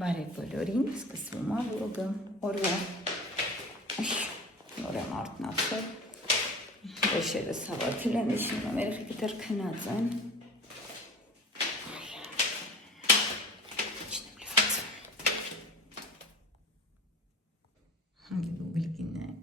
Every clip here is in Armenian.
Բարև բոլորին, սկսվում է վլոգը օրվա նոր եմ արթնացել, վերջերս հավաքել եմ, իջնում եմ, երեխեքը դեռ քնած են, իջնեմ լվացում, գլգինեք,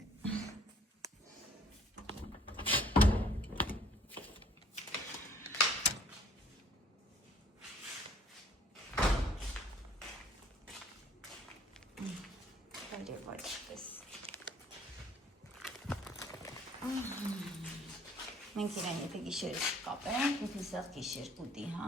մենք իրան եթե գիշերս կապենք, եթե սաղ գիշեր կուտի, հա,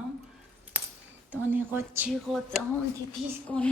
տոնի ղոտ չի ղոտ, ահոն թիթիս կոնի,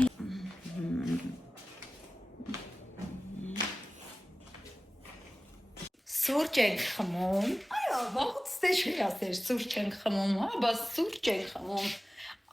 սուրճ ենք խմում, այա, վաղուց թե չի ասեր սուրճ ենք խմում, հա, բա սուրճ ենք խմում,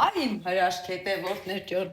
այ իմ հրաշք հետևորդներ ջան,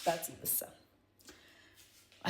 շտացի վսա,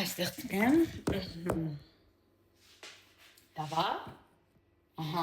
այստեղ տնեմ, Դավա, ահա,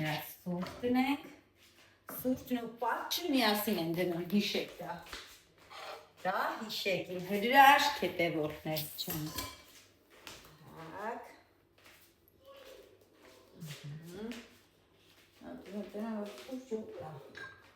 միած սուրճ տնենք, սուրճն ու պատճը միասին են դնում, հիշեք դա, հիշեք, իմ հրաշք հետևորդներ չեն,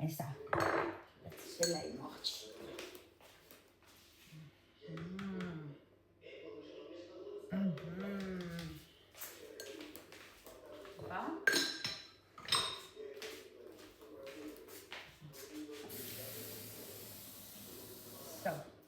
Էսա, լծշել է իմ աղջի,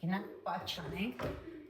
Գնանք պաչ անենք,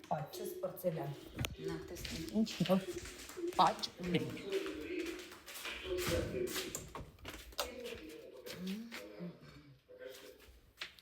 պաչը սպրծել եմ, գնանք տեսնենք ինչ որ պաչ ունենք,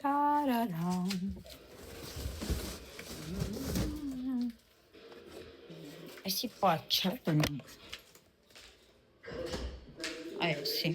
տարարամ, այսի պաչը տնենք, այսի,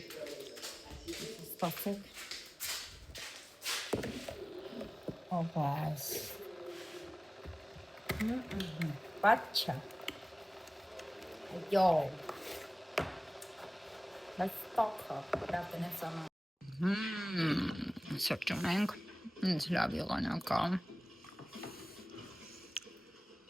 սպասեք, Obas. Pacha. Yo. Let's talk about the next one. Սրճունենք, ինձ լավ եղանակամ,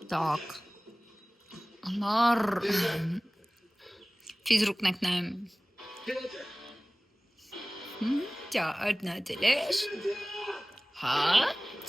տակ, ամար, ֆիզրուկն եք նայեմ, ճա, արդնատել ես, հա,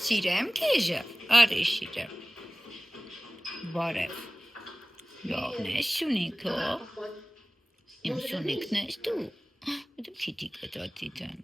սիրեմ քեժը, արի շիրեմ, բարև, լավն ես սունիքո, իմ սունիքն ես դու, դու քիթի կտատիտ են,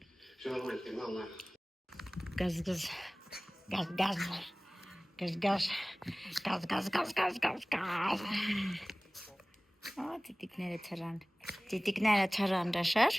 գազ, տիտիկները թրան դաշար,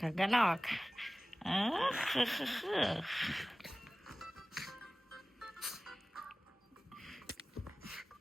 Կգալակ,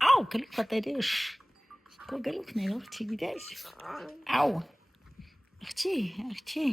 Ау, գլուխ պատերիշ, քո գլուխն է, աղջի գիտես, Ау, աղջի,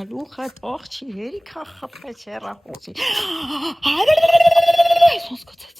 գլուխդ աղջի հերիքա խփեց հեռախոսի, այսոնց կծեց,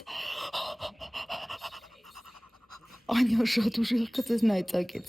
Անյա շատ ուժեղ կծեց նա էծակեց,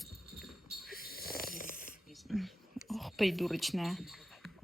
աղբեի դուրիչն է,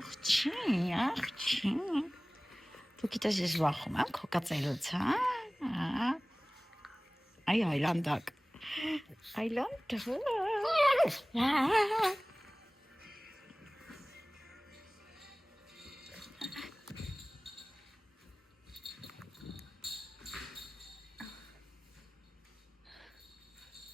աղջի, դու գիտես ես վախում եմ քո կծելուց, այ այլանդակ,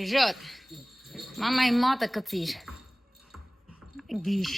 Բիժոտ, մամայի մատը կծիր, գիշ,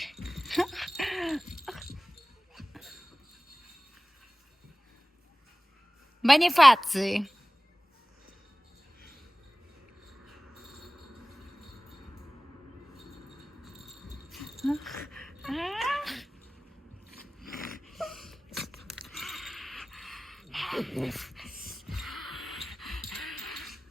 Բանիֆացի,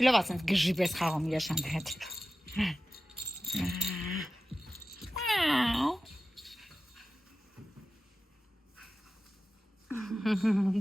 լավ ասենց գժի պես խաղում իր շանդ հետ,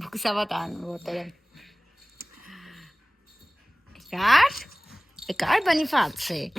Focusavatan votere. Car Bonifazi.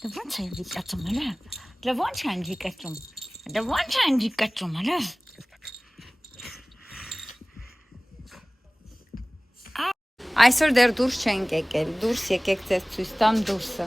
The one time we got some love. The one time we got some. The one time we got some love. Այսօր դեռ դուրս չենք եկել, դուրս եկեք ձեզ ցույց տամ դուրսը,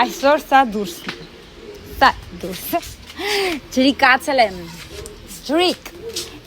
այսօր սա դուրսը, ջրիկացել եմ, ջրիկ,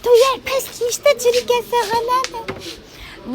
դու երբես ճիշտ է ջրիկ ես եղել,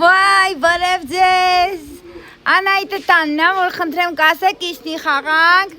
վայ, բարև ձեզ, Անայտը տանն է, որ խնդրեմ կասեք իշնի խաղանք,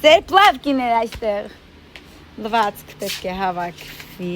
ձեր պլավկին էր այստեղ, լվացք պետք է հավաքվի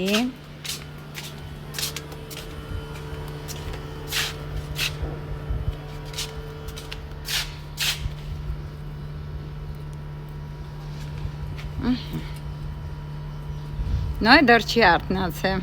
նոյ դեռ չի արթնացել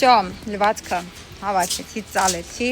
Всё, լվացքը հավաքեցի, ծալեցի,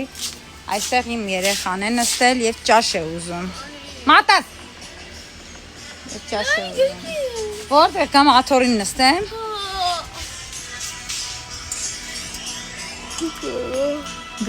այստեղ իմ երեխան է նստել և ճաշ է ուզում, մատաս, և ճաշ է ուզում, որտեղ կամ աթորին նստեմ,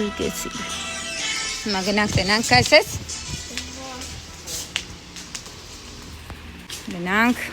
բրկեցի, հիմա գնանք տենանք կայսես, գնանք,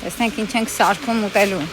Տեսնենք ինչ ենք սարքում ուտելու։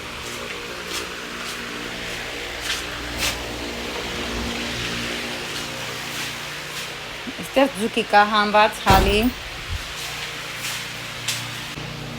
Այստեղ ձուկի կա հանված խալի։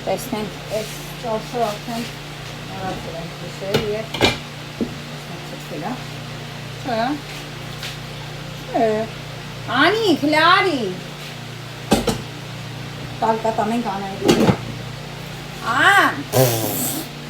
Տեսնենք այս ճաշը արդեն մոռացել ենք հիշել և տեսնենք ծծվել է։ Անիք, լարի։ Տալկատանենք անայդի։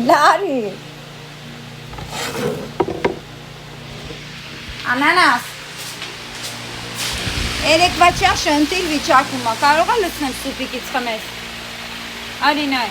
Լարի Անանաս Երեկվա ճաշը ընտիր վիճակում է, կարող է լցնեմ սուպիկից խմես Արի նայ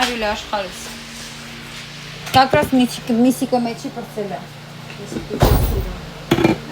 Արի լա աշխարս Կակրաս միսիկո մեջի պրծել է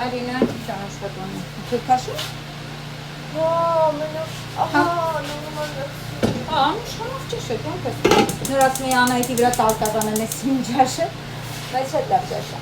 Արի նայ ճան աշխատվանը Թույլ կաշը Անուշանով ճաշը, նորած մի անայտի վրա տալկատան են ես իմ ճաշը, բայց շատ լավ ճաշը։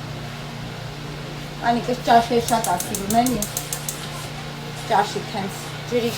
Անիկս ճաշը շատ ասիվում են և ճաշիկ հենց ջրիկ։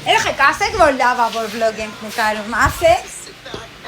Երեխեք, ասեք, որ լավ է, որ վլոգ ենք նկարում, ասեք։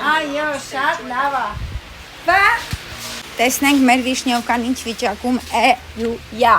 Այո, շատ լավ է։ Բա տեսնենք մեր վիշնյովկան ինչ վիճակում է յա։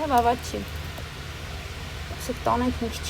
Լավ ավաց չի։ Ասեք տանենք մի քիչ։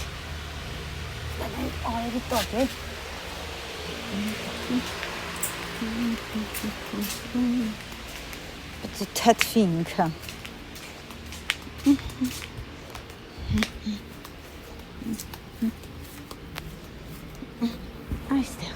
Տանենք արևի տակ է։ Բծի թթվի ինքը։ Այստեղ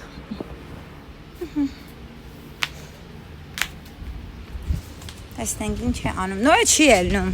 Տեսնենք ինչ է անում Նոյ չի ելնում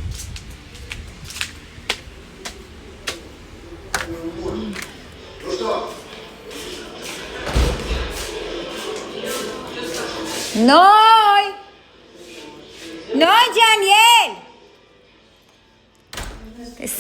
Նոյ Նոյ ջան ել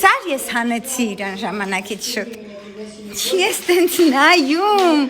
Սար ես հանեցի իրան ժամանակից շուտ Չի ես տենց նայում,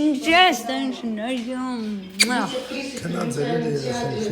ինչ ես տենց նայում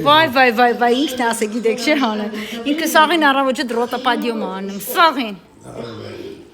Վայ, ինքն ասը գիտեք չէ հանել Ինքը սաղին առավոջը դրոտապադիում անում, սաղին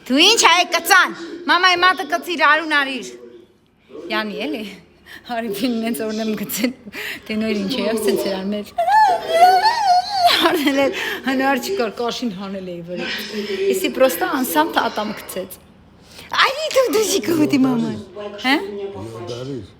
Դու ինչ հայ կծան, մամայի մատը կծիր արուն արիր Յանի էլի, հարիպին նենց օրնեմ գծել, տենոյր ինչ է և սենց էր արներ Հանել էր, հնար չկար, կաշին հանել էի վրի Եսի պրոստա անսամ տատամ կծեց Այ դու շիկուտի մաման։ Հա։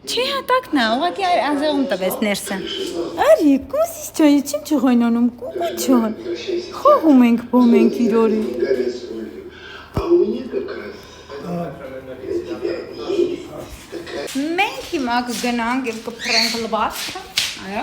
Չի հատակն է, ուղղակի անձողում տվես ներսը։ Արի, կոսիս ճայ, չեմ չղայնանում, կուկուչան։ Խաղում ենք բոմենք իրորի։ Մենք հիմա կգնանք եւ կփռենք լվացքը, այո։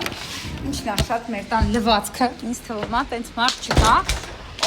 Ինչն է շատ մեր տան լվացքը, ինձ թվում է, տենց մարդ չկա,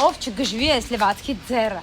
ով չգժվի այս լվացքի ձեռը։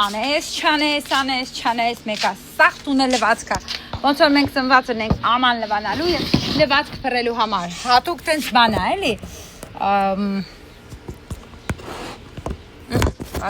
Անես, չանես, մեկա սաղ տունը լվացքը։ Ոնց որ մենք ծնված ունենք աման լվանալու եւ լվացք փռելու համար։ Հատուկ տենց բան է, էլի։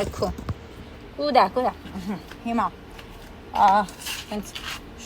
Այքո։ Կուդա։ Հիմա տենց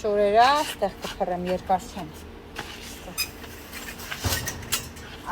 շորերա, ստեղ կփռեմ երկար չեմ։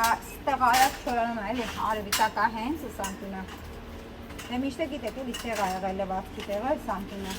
Ստեղ արած շորանում է, էլի, արևի տակա հենց է սանտունը։ Դե միշտ գիտեք, էլի ստեղ ա եղել լվացքի տեղը, սանտունը։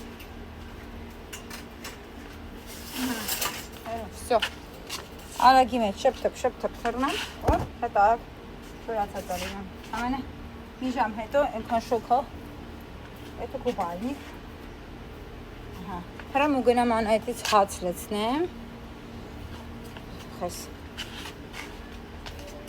Всё։ Արագի մեջ շփթփ թռնեմ, հետո շորացած արինեմ։ Ամենը մի ժամ հետո այնքան շոքա, հետո կուպալնիկ։ Հրամ ու գնամ անայտից հաց լցնեմ։ Խես։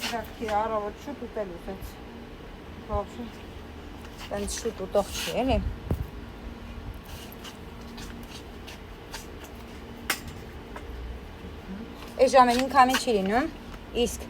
Իրակի առավոտ շուտ ուտել ուտեց։ Բավշը, տենց շուտ ուտող չի, էլի։ Այս ժամին ինքամի չի լինում, իսկ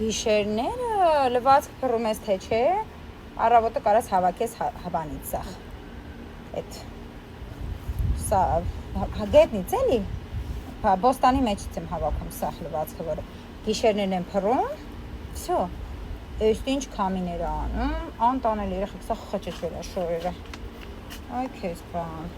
գիշերները լվացք փռում ես թե չէ, առավոտը կարաս հավաքես հավանից սաղ։ Էդ սա գետնից էլի, բոստանի մեջից եմ հավաքում սաղ լվացքը, որը գիշերներն են փռում, վսյո, էստ ինչ կամիներ անում, անտանել երեխեք, սա խճճվել է շորերը, այ կեզ բան,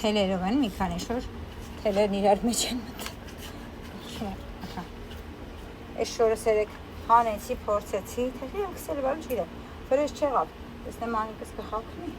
թելերով են մի քանի շոր, թելերն իրար մեջ են մտել, այս շորը սերեք հանեցի, փորձեցի, թելեր եմ կսել վարը չիրը, վրես չեղավ, տեսնեմ անիկս կխակնի,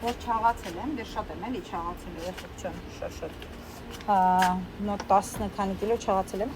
որ չաղացել եմ, դեր շատ եմ էլի չաղացել երեխեք չան, շատ, մոտ 10 քանի կիլո չաղացել եմ,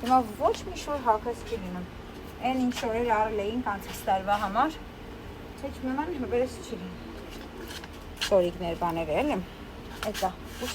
հիմա ոչ մի շոր հակս չի լինում, են ինչ շորեր արել էինք անցից տարվա համար, չէ չմեման վրես չի լինում, շորիկներ բաներ էլ եմ, էտա, ուշ,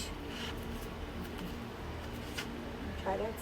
չարեց,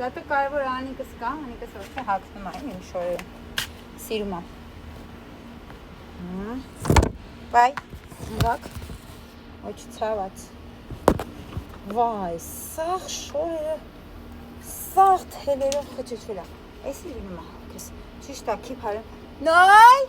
դատը կարևոր անիկս կա, անիկս ոչ է հակվում այն իմ շորերը, սիրում եմ, բայ, նգակ, ոչ ցաված, վայ, սաղ շորերը, սաղ թելերով խճճվել է, էսի լինում է հակես, ճիշտ է, քիպ հարեմ, նայ,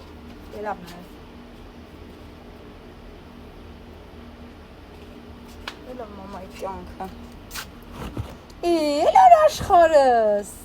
դելապն է, դելա մամայի ճանքը, էլ ար աշխարս,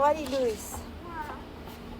բարի լույս,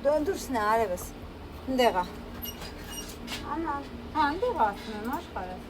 դոն դուրսն է արևս, ընդեղա, ընդեղ ասում եմ աշխարս,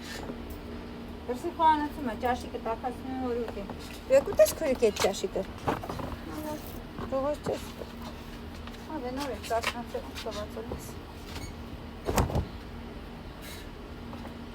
դրսի խոանացում է, ճաշիկը տակացնում եմ որ ուտի, դու եք ուտես քուրիք էդ ճաշիկը, դուղոս չես ավե նոր եք ծարտնացել սովացել ես,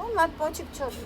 ու մատ պոչիկ չոր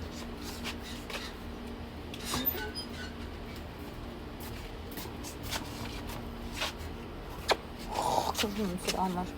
կրվում եմ սր ամար,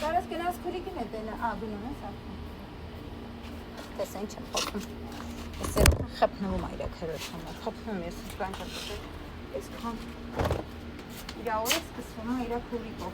կարաս գնաս քուրիկին է տենը, գնում ես ակում, տես են չեմ խոպում, ես էլ խպնվում այրակ հերոց համար, խպնում ես սրան չապտել, ես կան իրա որ է սկսվում է իրա քուրիկով,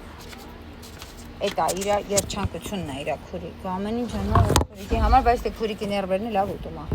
էտ է իրա երջանկությունն է իրա քուրիկը, ամեն ինչ անմա քուրիկի համար, բայց թե քուրիկի ներվերն է լավ ուտում է,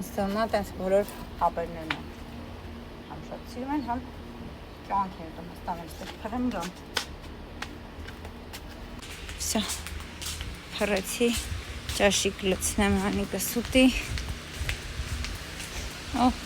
ես թվում է տենց բոլոր հապերներն են, համ շատ սիրում են, համ ճանք է ուտում, հստան եմ ստեղ փրեմ գամ, Всё, փռեցի, ճաշիկ լցնեմ անիկս ուտի,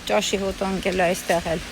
ճաշի հոտը ընկել է այստեղ էլ,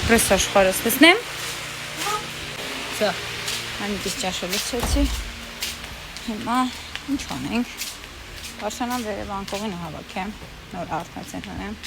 ապրես աշխարս տեսնեմ, Всё, անիկս ճաշը լցեցի, հիմա ինչ անենք, բարշանան վերև անկողին հավաքեմ, նոր արդնացեն հանեմ,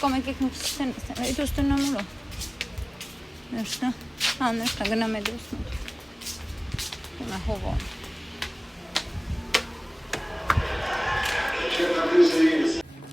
Come che non si è giusto non lo Nesta, nesta gana medus. Na hovo.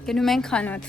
Գնում ենք խանութ։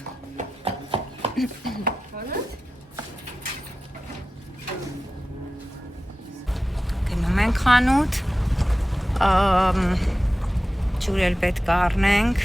Գնում ենք խանութ։ Ջուր էլ պետք է առնենք։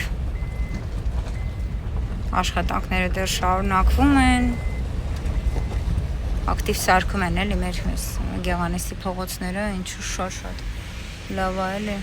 Աշխատանքները դեռ շարունակվում են։ Ակտիվ սարքում են էլի մեր Գեղանեսի փողոցները, ինչու շատ լավ է էլի։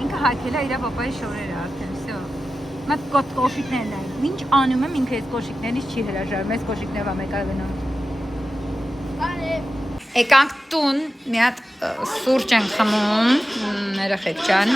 Ինքը հակել է իր պապայի շորերը արդեն, всё։ Մատ կոշիկներն են։ Ինչ անում եմ ինքը այս կոշիկներից չի հրաժարվում, այս կոշիկներով մեկ է գնում։ Բարի։ Եկանք տուն, մի հատ սուրճ ենք խմում, երեխեք ջան։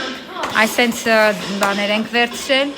Այսենց բաներ ենք վերցրել։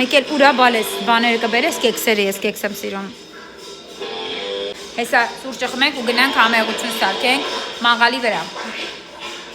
Մեկ էլ ուրա բալես, բաները կբերես կեքսերը, ես կեքս եմ սիրում։ Հեսա սուրճը խմենք ու գնանք համեղություն սարքենք մաղալի վրա։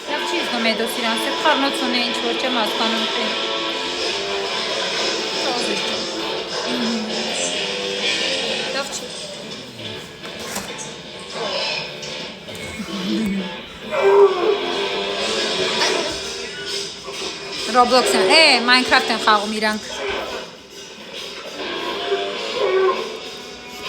Լավ չի զգում է դոս իրանց է խառնոցուն է ինչ-որ չեմ հասկանում թե։ Լավ չի։ Roblox են, Minecraft են խաղում իրանք։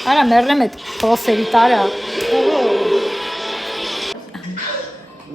Արա մերնեմ էդ փոսերի տարա։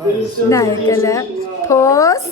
Նայեք էլը, փոս,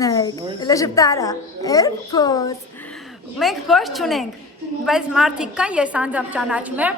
նայեք, էլը ժպտարա, փոս, մենք փոս չունենք, բայց մարդիկ կան, ես անձամբ ճանաչում եմ,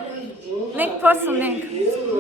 մենք փոս ունենք,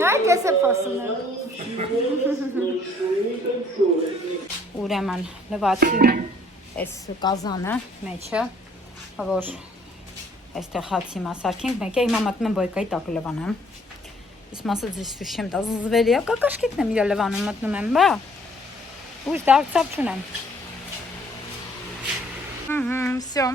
նայեք ես է փոս ունեմ։ Ուրեմն լվացի ես կազանը մեջը, որ այստեղ հացի մասարկենք, մեկ է հիմա մատում եմ բոյկայի տակ լվանեմ։ Ես մասը ձեզ սուշ չեմ տա, զզվելի է, կակաշկետն եմ իրա լվանում մտնում եմ, բա, ուշ դարձավ չունեմ։ Всё,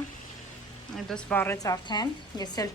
դոս վարեց արդեն, ես էլ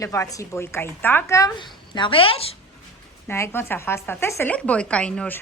լվացի բոյկայի տակը, լավ էր, նայեք ոնց է հաստատ, տեսել եք բոյկայի նոր,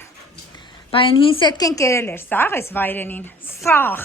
բայն հին սետքեն կերել էր, սաղ ես վայրենին, սաղ,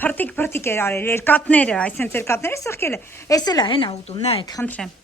փրտիկ էր արել, երկատները, այսենց երկատները սղկել է, ես էլ է հեն ուտում, նայեք, խնդրեմ։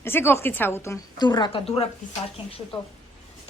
Ես է գողքից է ուտում, դուրակ պիտի սարքենք շուտով,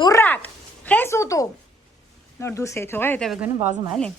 դուրակ, խես ուտում, նոր դուս է թողը, հետև է գնում վազում է, էլի,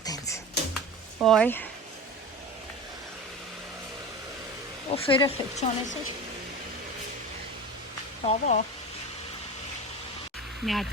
ատենց, ոյ, ով երեխեք չանես էր, հավա, մի հատ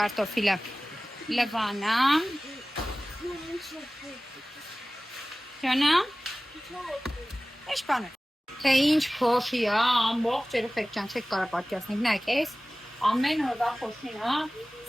կարտոֆիլը լվանամ, ճանա, Էշ բանը, թե ինչ փոշի է, ամբողջ երեխեք ջան, չեք կարա պատկերացնեք, նայեք, էս ամեն օրվա փոշին է,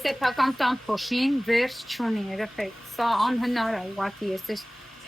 սեփական տան փոշին վերջ չունի երեխեք, սա անհնար է ուղղակի, ես էս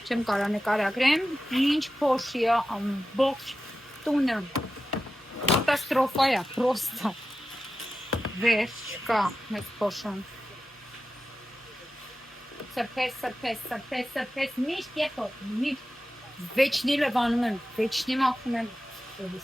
չեմ կարա նկարագրեմ, ինչ փոշի է, ամբողջ տունը, կատաստրոֆա է, պրոստա, վերջ չկա մեկ փոշում, սրպես, միշտ եպոտ, միշտ, Վեչնի լվանում եմ, վեչնի մախում եմ,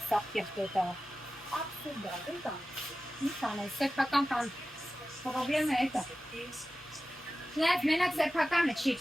սաղ կեղտոտ է, աբսուրդ է, դուտան, ինչ անես, սեպական տան, պրոբլեմը էտ է, նայդ մենակ սեպականը չի,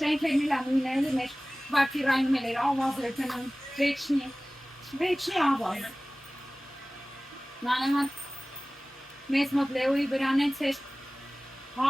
շենքերն իլա նույնելի մեր վարկիրայնում էլ էր, ավազ էր տնում, վեչնի ավազ, նանեման մեզ մոտ լեոյի վրանենց էր,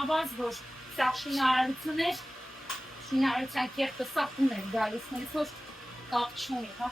ավազ, որ սաղ շինարարություն էր, շինարարության կեղտը սաղում էր գալիս, նենց որ կապ չունի, հա։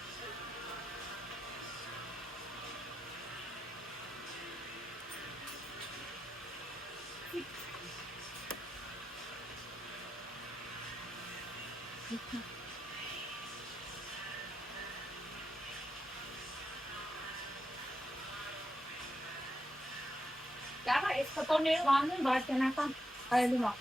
Դավա, ես խտորները վանում վարդենական այլում է,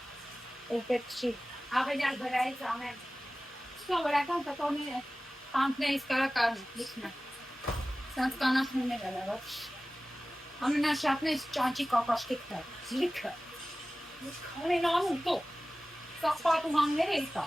ես պետք չի։ Աղելյալ վրայից ամեն, սովորական տտորները, տանքներից կարա կարնի, լիքնը, սանց կանախնիներ ալավաց, ամենաշատներից ճանճի կակաշկեքն է, զիրիքը, քանեն անում տո, սաղ պատում հանները էի տա,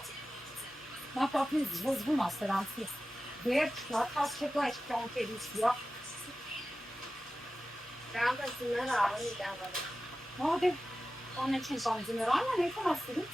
մապապին զվոզվում է սրանցի, վերջ, լատած չեկո այս ճանքերից, Հոդե ոնե չեն կամզիներ անան եկա հասցրու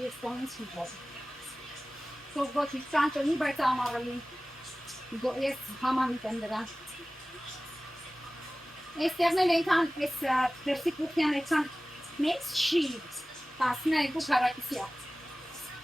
ես կամից չիպոս սովգոտ իսկան ճոնի բայց ամարալի ես համամիտ եմ դրան ես տերնել ենքան ես պերսիկ ուխյան էքան մեծ չի 12 կարակիսյա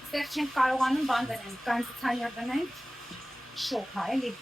ստեղ չենք կարողանում բան դնենք կանցիցանյա դնենք շոք հա էլի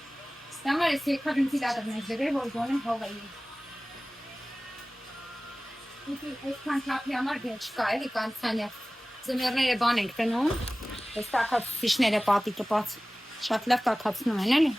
դամար ես եկա վինտիլատորն ենք դրել որ գոնեմ հողեի Այսքան թափի համար գեն չկա էլի կանցանյա ձմեռները բան ենք տնում այս տակացուցիչները պատիկը բաց շատ լավ տակացնում են էլի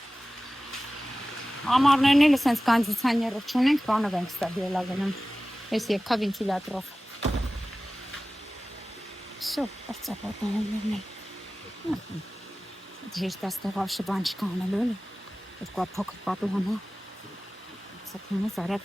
ամառներն էլ սենց կանցանյերով չունենք բանով ենք ստաբիլա գնում այս եկա վինտիլատորով Всё, արծապատաններն են Դիրտ աստեղ ավշը բան չկա անելու էլի երկու փոքր պատուհանա սակնումս արագ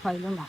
փայլում է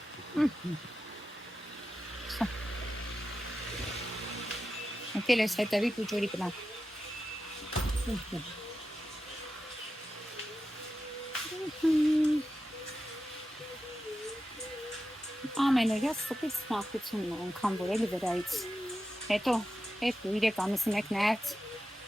Եկել ես հետևի կուճորի կնակ ամենօրյա սպից սմախությունն է անգամ որ էլի վերայից հետո այդ 3 ամիսի մեկ նայած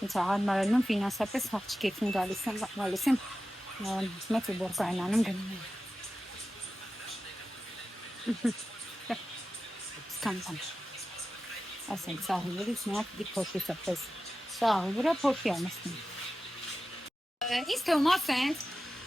ինձ հարմարանում ֆինանսապես հաղճկեցին գալիս եմ մեծ ու բորկայնանում գնում Սկանդան ասենք սաղիներից նյակ դի փոշի սպպես սաղի վրա փոշի ամսնում Ինձ թվում ասենք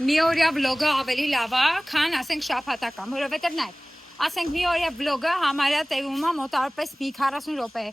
մի օրյա վլոգը ավելի լավ է քան ասենք շաբաթական որովհետև նայ ասենք մի օրյա վլոգը համարյա տևում է մոտավորապես մի 40 րոպե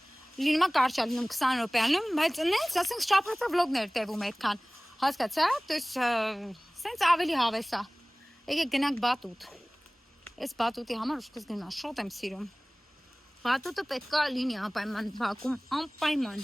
լինում է կարճ է լինում 20 րոպե անում բայց նենց ասենք շաբաթա վլոգներ տևում այդքան հասկացա то есть սենց ավելի հավես է եկեք գնանք բատուտ այս բատուտի համար ուշքս գնա շոտ եմ սիրում Բատուտը պետք է լինի անպայման բակում, անպայման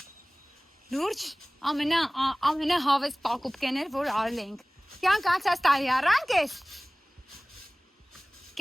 լուրջ ամենահավես պակուպկեներ, որ արել ենք Կյանք անցած տարի առանք ես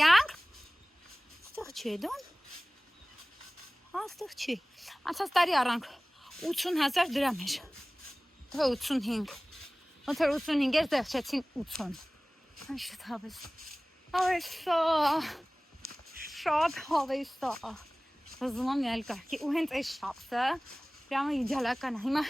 Կյանք Ստեղ չի է դոն Ստեղ չի Անցած տարի առանք 80,000 դրամ էր Դվե 85 Ոնց էր 85 էր դեղչեցին 80 Կան շատ հավես Հավեսա Շատ հավեսա Ուզում եմ ել կարգի ու հենց այս շապսը Պրյամը իդյալական է Հիմա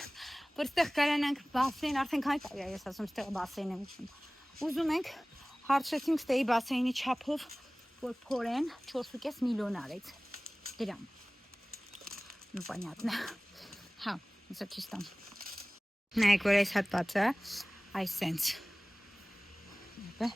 որ ստեղ կարանանք բասեին արդեն քանի տարի է ես ասում ստեղ բասեին եմ ուշում Ուզում ենք հարցրեցինք ստեի բասեինի չափով որ փորեն 4.5 միլիոն արեց դրամ Ну понятно Հա հեսա չստամ Նայեք որ այս հատվածը այս սենց Բե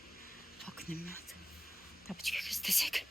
փակնեմ մատ Տապչիկս տեսեք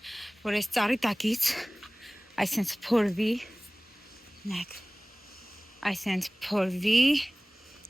որ այս ծառի տակից Այսենց փորվի նեք Այսենց փորվի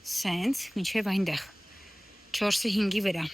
սենց մինչև այնտեղ 4-ը 5-ի վրա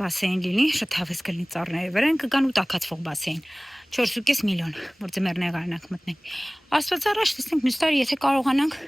բասեին լինի շատ հավես կլինի ծառների վրա են կգան ու տաքացվող բասեին 4.5 միլիոն որ ձմեռներ կարողանանք մտնենք Աստված առաջ տեսնենք մյուս տարի եթե կարողանանք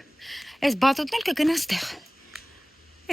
այս բատուտն էլ կգնա ստեղ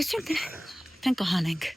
այսօր դեն կհանենք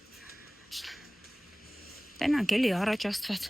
տենանք էլի առաջ Աստված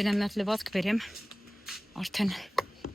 գնամ մի հատ լվացք բերեմ Արդեն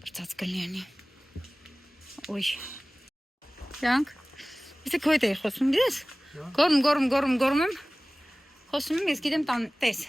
բրծած կլինի Ոյ Կյանք Իսկ քո հետ էի խոսում գիտես Գորում եմ Խոսում եմ ես գիտեմ տան տես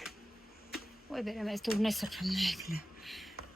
Ոյ բերեմ այս դուրն է սրբեմ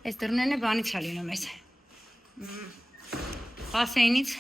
Այս դուրնեն է բանից է լինում ես Բասեինից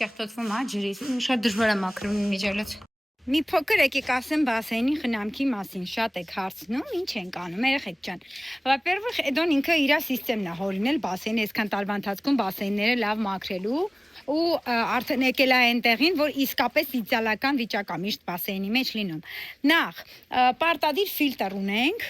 Կեղտոտվում հա ջրից Շատ դժվար է մաքրում միջելոց Մի փոքր եկեք ասեմ բասեինի խնամքի մասին շատ եք հարցնում ինչ ենք անում երեխեք ջան Во-первых Էդոն ինքը իր սիստեմն է հորինել բասեինը այսքան տարվա ընթացքում բասեինները լավ մաքրելու ու արդեն եկել է այնտեղին որ իսկապես իդեալական վիճակ է միշտ բասեինի մեջ լինում Նախ պարտադիր ֆիլտր ունենք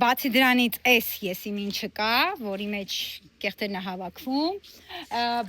Բացի դրանից էս եսի մին չկա, որի մեջ կեղտերն է հավաքվում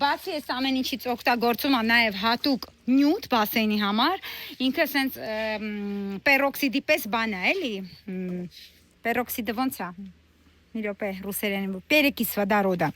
Բացի էս ամեն ինչից օգտագործում եմ նաև հատուկ նյութ բասեինի համար Ինքը սենց պերոքսիդի պես բան է էլի Պերոքսիդը ոնց է Մի րոպե ռուսերեն Պերեկիսվադարոդա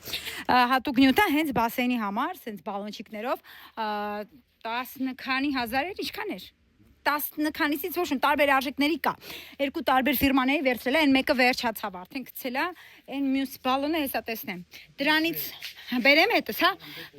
Հատուկ նյութ է հենց բասեինի համար Սենց բալոնչիկներով 10 քանի հազար էր ինչքան էր 10 քանիսից ոչ տարբեր արժեքների կա երկու տարբեր ֆիրմաների վերցրել է այն մեկը վերջացավ արդեն գցել է այն մյուս բալոնը հեսա տեսնեմ դրանից բերեմ հետս հա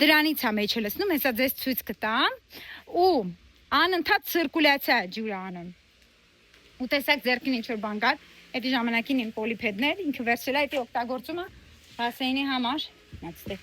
դրանից է մեջը լցնում հեսա ձեզ ցույց կտամ ու անընդհատ ցիրկուլյացիա ջուր անում ու տեսակ ձերքին ինչ-որ բան կար, այդ ժամանակին իմ պոլիպեդներ, ինքը վերցրել է այդ օգտագործումը բասեյնի համար, այստեղ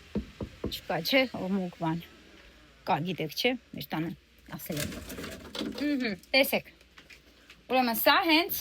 չկա, չէ, օմուկ բան, կա, գիտեք, չէ, մեր տանը ասել եմ, տեսեք, ուրեմն սա հենց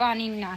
բանինն է,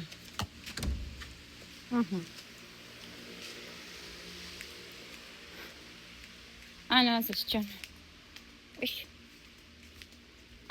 անասիչ ճան,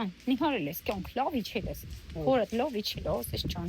նիհարել ես, կյանք լավ իչել ես, խորդ լավ իչել ես, ես ճան,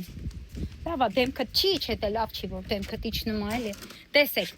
լավա դեմքդ չի իչ հետը լավ չի, որ դեմքդ իչնում է, տեսեք,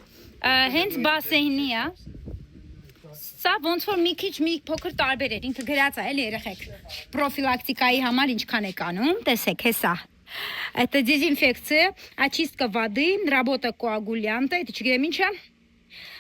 հենց բասեյնի է, սա ոնց որ մի քիչ մի փոքր տարբեր էր, ինքը գրած է, էլի երեխեք, պրոֆիլակտիկայի համար ինչքան եք անում, տեսեք, հեսա, это дезинфекция, очистка воды, работа коагулянта, это չգիտեմ ինչը,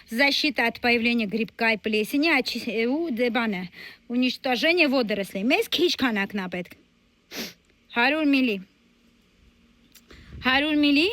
защита от появления грибка и плесени, уничтожение водорослей. Մեզ քիչ քանակն է պետք։ 100 мл. 100 мл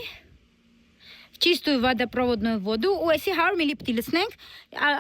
в чистую водопроводную воду, ու էսի 100 մլ պիտի լցնենք,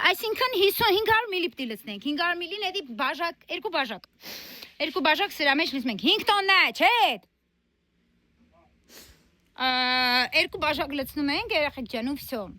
այսինքն 500 մլ պիտի լցնենք, 500 մլ-ին էդի բաժակ, երկու բաժակ սրա մեջ լցնենք, 5 տոննա է, չէ՞։ Երկու բաժակ լցնում ենք, երեխեք ջան, ու վсё։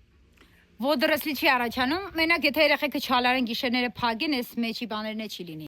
Ոդորսլի չի առաջանում, մենակ եթե երեխեքը չալարեն գիշերները փագեն, այս մեջի բաներն չի լինի։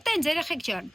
Այտենց երեխեք ջան։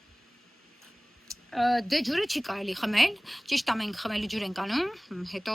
Դե ջուրը չի կարելի խմել, ճիշտ է մենք խմելու ջուր ենք անում, հետո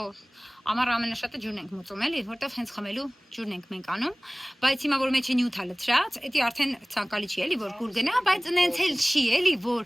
ամառ ամենաշատը ջուրն ենք մուծում էլի, որտեվ հենց խմելու ջուրն ենք մենք անում, բայց հիմա որ մեջը նյութ է լցրած, էդի արդեն ցանկալի չի էլի, որ կուր գնա, բայց նենց էլ չի էլի, որ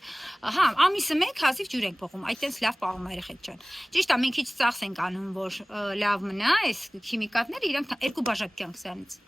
հա, ամիսը մեկ հազիվ ջուր ենք փոխում, այդտենց լավ պահում երեխեք ջան։ Ճիշտ է, մենք քիչ ծախս ենք անում, որ լավ մնա, այս քիմիկատները իրանք երկու բաժակ կյանք սրանից։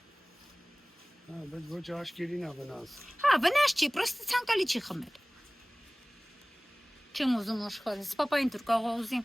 Հա, բայց ոչ աշկերին է վնաս։ Հա, վնաս չի, պրոստը ցանկալի չի խմել։ Չեմ ուզում աշխարհը, պապային դուր կարող ուզի։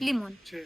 Լիմոն։ Չէ։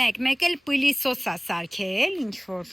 Նայեք, մեկ էլ պիլիսոս է սարքել, ինչ որ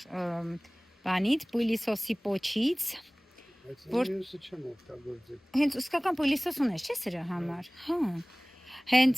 բանից, պիլիսոսի պոչից։ Բայց մյուսը չեմ օգտագործել։ Հենց իսկական պիլիսոս ունես, չէ՞ սրա համար։ Հա։ Հենց,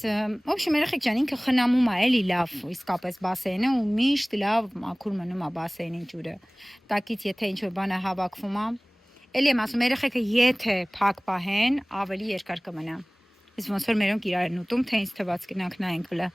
ոբշեմ երեխեք ջան, ինքը խնամում է էլի լավ, իսկապես բասեյնը ու միշտ լավ մաքուր մնում է բասեյնի ջուրը։ Տակից եթե ինչ որ բան է հավաքվում է, էլի եմ ասում, երեխեքը եթե փակ պահեն, ավելի երկար կմնա։ Ես ոնց որ մերոնք իրար են ուտում, թե ինձ թված գնանք նայենք հլը։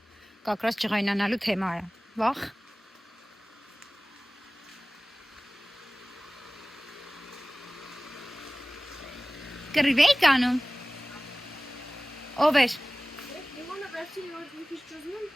Կակրած ջղայնանալու թեմա է։ Վախ։ Կռիվ եք անում։ Ով էր։ Իմանը վերցին որ մի քիչ ճզնում,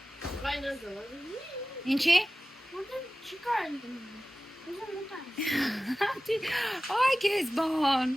կայնազալ։ Ինչի։ Որտե՞ղ չկա այնտեղ։ Ուզում մտան։ Այ քեզ բան։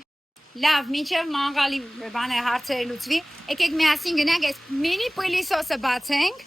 Լավ, մինչև մանգալի բանը հարցերը լուծվի, եկեք միասին գնանք այս մինի պիլիսոսը բացենք։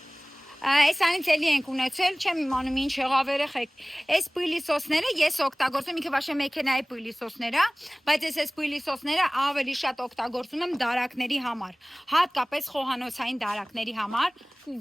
Այսանից էլի ենք ունեցել, չեմ իմանում ինչ եղավ երեխեք։ Այս պիլիսոսները ես օգտագործում, ինքը վաշե մեքենայի պիլիսոսներ է, բայց այս պիլիսոսները ավելի շատ օգտագործում եմ դարակների համար, հատկապես խոհանոցային դարակների համար։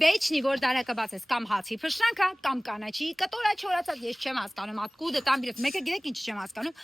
Վեճնի որ դարակը բացես կամ հացի փշրանքա, կամ կանաչի, կտորա չորացած, ես չեմ հասկանում, ատկուդը տան բիրոց, մեկը գիտեք ինչ չեմ հասկանում։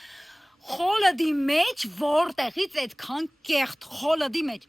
Խոլոդի մեջ որտեղից այդքան կեղտ խոլոդի մեջ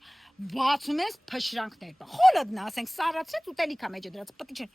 բացում ես փշրանքներ։ Խոլոդն ասենք սառացրեց ուտելիքա մեջը դրած պտի չեն։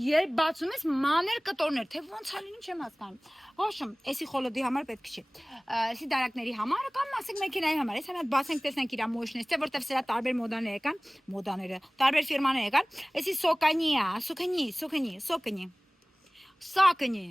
Երբ բացում ես մանր կտորներ, թե ոնց է լինում չեմ հասկանում։ Ոშմ, էսի խոլոդի համար պետք չի։ Էսի դարակների համար կամ ասենք մեքենայի համար։ Այս համա բացենք տեսնենք իր մոշնից, թե որտեվ սրա տարբեր մոդաներ կան, մոդաները, տարբեր ֆիրմաներ կան։ Էսի սոկանի, սոկանի։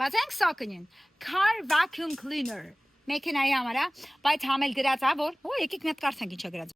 Բացենք սոկանին, car vacuum cleaner, մեքենայի համար է, բայց համել գրած է, որ, եկեք մի հատ կարդանք ինչ է գրած։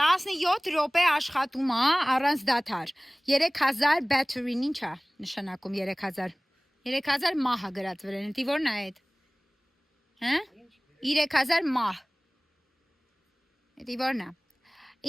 17 րոպե աշխատում է առանց դադար, 3000 battery-ն ինչ է նշանակում 3000, 3000 մահ է գրած վրան, դի որն է այդ, հա, 3000 մահ, դի որն է,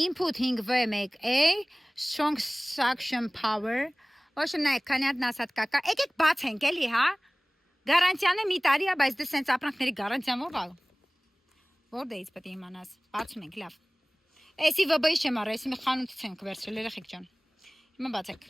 input 5V1A, strong suction power, ոչմ նայք, քանի հատ նասատ կակա, եկեք բացենք էլի, հա, Գարանտիան է մի տարի է, բայց դե սենց ապրանքների գարանտիան ո՞ր է։ Որտեղից պետք է իմանաս։ Բացում ենք, լավ։ Էսի վբ-ից չեմ առել, էսի մի խանութից ենք վերցրել, երեխեք ջան։ Հիմա բացեք։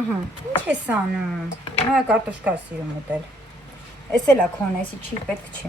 Ահա, ինչ ես անում։ Նայ կարտոշկա սիրում ուտել։ Էս էլ է քոն, էսի չի, պետք չի։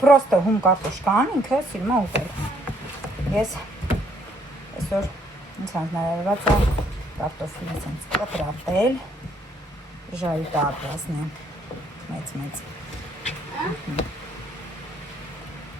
Պրոստը հում կարտոշկան, ինքը սիրում է ուտել։ Ես այսօր ինձ հանձնարարված է կարտոֆիլը սենց կտրատել, ժայի պատրաստել։ Մեծ։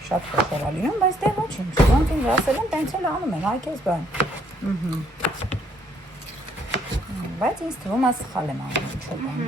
Շատ խոշոր է լինում, բայց դե ոչինչ, ոնց ինձ ասել են, տենց էլ անում են, այ քեզ բան։ Բայց ինձ թվում է սխալ եմ անում, ինչ որ բան։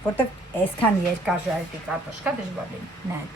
Որտեվ այսքան երկար ժայթի կարտոշկա դժվար է նայեք։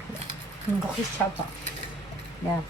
Գլխից չափ է։ Լավ։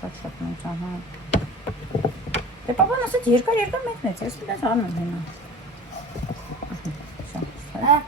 Շատ մեծ, ահա։ Դե պապան ասաց երկար մեկնեց, ես դες անում եմ հենա։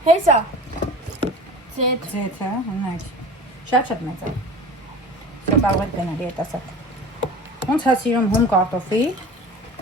Հեսա։ Ձեթ։ Ձեթը, հնաչ։ Շատ մեծ է։ Սա կարող եք գնալ երիտասարդ։ Ոնց է սիրում հում կարտոֆիլ,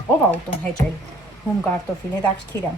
ով է ուտում հեճել հում կարտոֆիլ, հետաքրքիր է։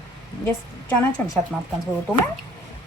Ես ճանաչում շատ մարդկանց, որ ուտում են,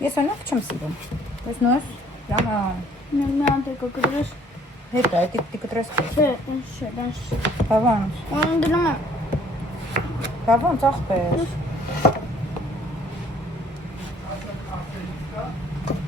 ես օրինակ չեմ սիրում։ Ես նոր, լավ, Մի անտեկո կդրես։ հետո է տիկտրես։ Չէ, դաշ։ Բավան, Ան դնում եմ։ բավան ծախպեր։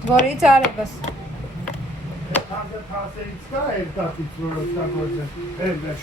Որից արևս։ Հասերից կա երկատից, որ օգտագործը,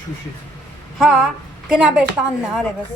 շուշից։ Հա, գնա բեր տանն արևս։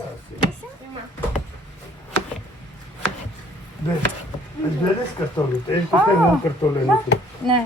Դեր ես կրտոլուտ, երկուս եմ ում կրտոլ են ուտում։ Նե։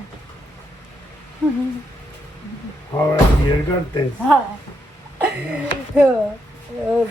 Հավարակ երգան տենց։ Հա։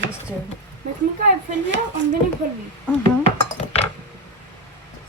Վիշտում։ Մեկնիկա է փլվի, անգենի փլվի։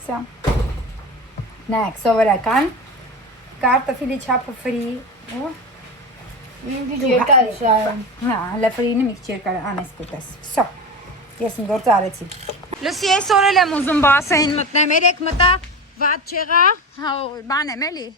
Սա։ Նայք, սովորական կարտոֆիլի չափը ֆրի։ Ինձ երկար է շարում։ Հա, լեֆրինը մի քիչ երկար անես կուտես։ Վсё։ Ես իմ գործը արեցի։ Լուսի այսօր էլ եմ ուզում բասեին մտնեմ, երեք մտա, վատ չեղա, հա, բան եմ էլի։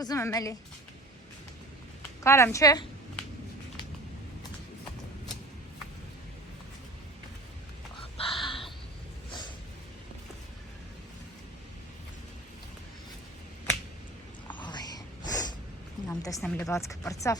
Ուզում եմ էլի։ Կարամ, չէ։ Նամ տեսնեմ լվացքը պրծավ։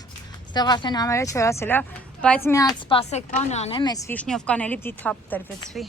Ստեղ արդեն համերը չորացել է, բայց մի հատ սպասեք բան անեմ, այս վիշնյովկան էլի պիտի թափ տրվեցվի։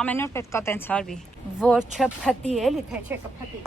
Ամեն օր պետք է տենց արվի։ Որ չփտի էլի, թե չէ կփտի։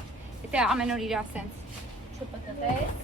Եթե ամեն օր իրա սենց չպտտես։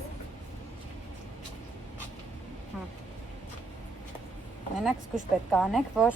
Մենակ զգուշ պետք է անեք, որ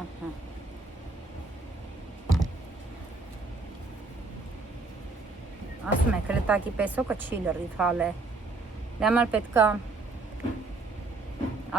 ահա ասում եք, հլտակի պեսոկը չի լրիվ հալ է, լամար պետք է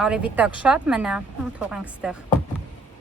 արևի տակ շատ մնա, թողենք ստեղ,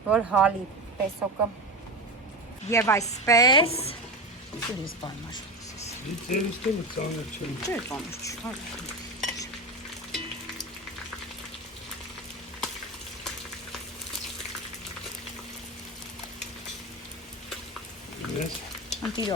որ հալի պեսոկը և այսպես ես բան մաշկուսես Ձերից տունը ծանր չեմ Չէ, ծանր չի,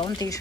Ընտիր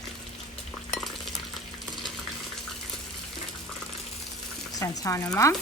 Սենց հանում եմ,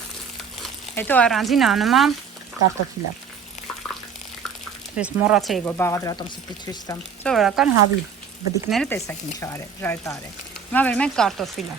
հետո առանձին անում եմ կարտոֆիլը։ Ես մոռացեի, որ բաղադրատում սպի ցույց տամ։ Սովորական հավիլ, բդիկները տեսակ ինչ արել, ժայտ արել։ Հիմա վերում ենք կարտոֆիլը։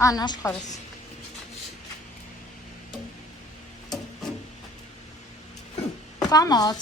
Անաշխարհս։ Կամաց։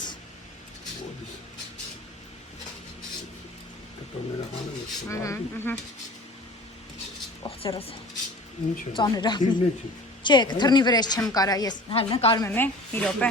Կտորները հանում ես։ Օղծերս։ Ինչ է։ Ծանր է։ Իր մեջ է։ Չէ, թռնի վրես չեմ կարա, ես հա նկարում եմ, մի րոպե։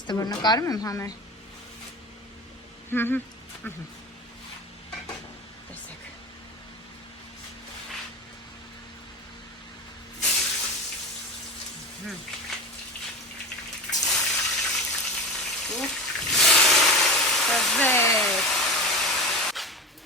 Ըստ որ նկարում եմ համե։ Տեսեք։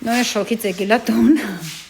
Նոյ շոկից եկել է տուն։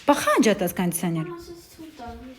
Բախանջ է տաս կանդիսաներ։ Ասես թույլ տալու։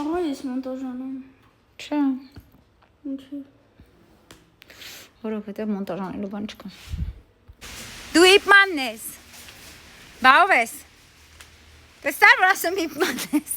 Աղա ես մոնտաժ անեմ։ Չէ, Ինչու։ որովհետև մոնտաժ անելու բան չկա։ Դու իպմանն ես։ Բա ով ես։ Տեսար որ ասում իպման ես։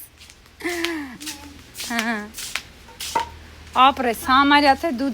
Ապրես համարյա թե դու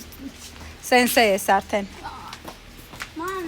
Սենսեյ ես արդեն։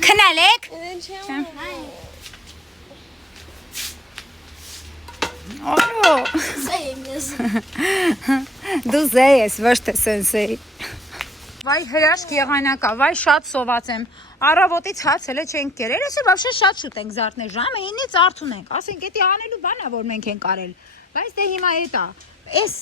Քնալեք։ Օհո։ Դու զեյ ես, ոչ թե սենսեյ։ Վայ հրաշք եղանակա, վայ շատ սոված եմ։ Առավոտից հաց հələ չենք կերել, այսօր вообще շատ շուտ ենք զարթնել, ժամը 9-ից արթուն ենք։ Ասենք էդի անելու բան է, որ մենք ենք արել։ Բայց դե հիմա էտա։ Էս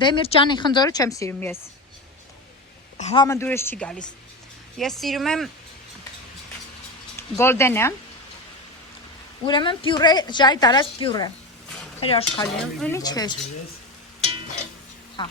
Դեմիրճանի խնձորը չեմ սիրում ես։ Համը դուրս չի գալիս։ Ես սիրում եմ Golden-ը։ Ուրեմն պյուրե, ժայլ տարած պյուրե։ Հրաշքալի է, ունի չէր։ Հա։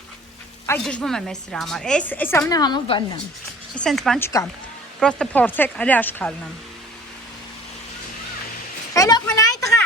Այ դժվում եմ ես սրա համար։ Էս ամենահամով բանն է։ Էս հենց բան չկա։ Պրոստը փորձեք, հրաշքալն է։ Հելոք մնա այդ տղա։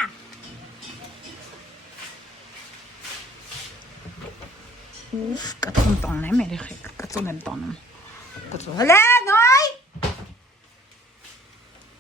Ուֆ, կծում տանեմ երեխեք, կծում եմ տանում։ Կծում։ Հլե, նոյ։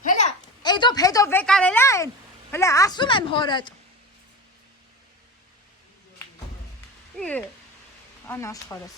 Հելա, հետով վեկարելա են։ Հլե, ասում եմ հորդ։ Անաշխարս։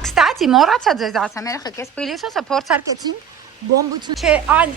Կստати, մոռացա ձեզ ասեմ, երեխեք, այս պիլիսոսը փորձարկեցինք, բոմբություն չէ,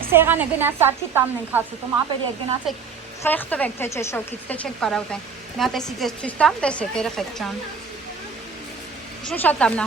սեղանը գնացարդի տամն ենք հացուտում, ապերի հետ գնացեք, խեղտվենք, թե չէ շոքից, թե չենք կարող ուտենք։ Նա տեսի ձեզ ցույց տամ, տեսեք, երեխեք ջան։ Շուն շատ տամնա։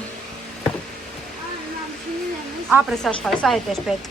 Ապրես աշխարհս, այդ էր պետք։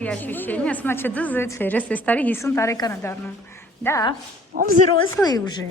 Я ощущение, смотрю, да, через старый 50 տարեկան է դառնում։ Да, он взрослый уже.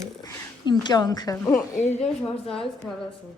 Им кёнка. Идешь, может, залез колесо.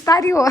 Старյո։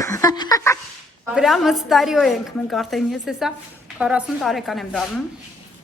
Прямо старյո ենք մենք արդեն ես հեսա 40 տարեկան եմ դառնում։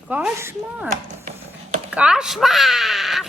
Կաշմար։ Կաշմար։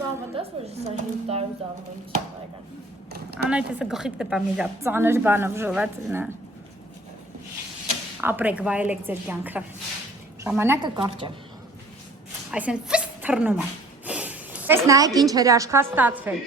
Կամատես, որ սա 5 տարի դառնում եմ։ Անայտեսը գլխիդ կտա մի դա ծանր բանով ժողված նա։ Ապրեք, վայելեք ձեր կյանքը։ Ժամանակը կարճ է։ Այսինքն ֆիստ թռնում է։ Այս նայեք ինչ հրաշքա ստացվել։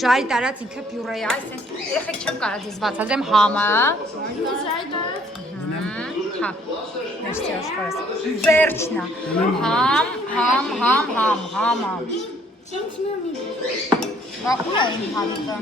Ժայլ տարած ինքը պյուրե է, այսինքն երեխեք չեմ կարող ձեզ բացատրեմ համը։ Հա։ Նստի աշխարհս։ Վերջնա։ Համ։ Բախում է իմ համիկը։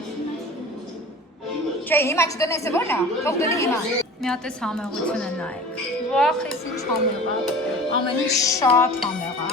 Չէ, հիմա չդնես է որն է, թող դնի հիմա։ Մի հատ էս համեղություն է նայեք։ Վախ, ես ինչ համեղ է, ամեն ինչ շատ համեղ է։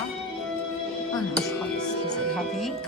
Անաշխարհս քեզ հավիկ։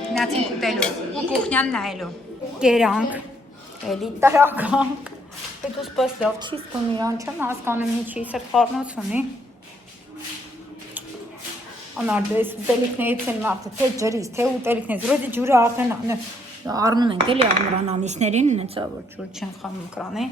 Գնացինք ուտելու ու կուխնյան նայելու։ Կերանք, էլի տրականք։ Հետո սպես լավ չի ստում իրան, չեմ հասկանում ինչի, սրտխառնոց ունի։ Անարդես ուտելիքներից են մարդը, թե ջրից, թե ուտելիքներից, ռոդի ջուրը արդեն առնում ենք էլի ամռան ամիսներին, նեցա որ ջուր չեն խմում կրանի,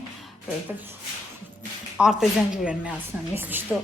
արտեզյան ջուր են միացնում, если что։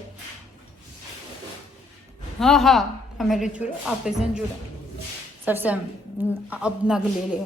Հա, համերի ջուրը, արտեզյան ջուրը, совсем обнаглели։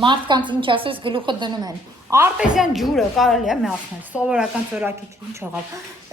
Մարդկանց ինչ ասես գլուխը դնում են, արտեզյան ջուրը կարելի է միացնել, սովորական ծորակիչ, ինչ եղավ,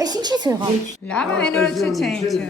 այս ինչից եղավ։ Լավ է նորացույց է ինչը։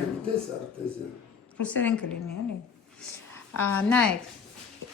Ռուսերեն կլինի էլի։ Նայեք,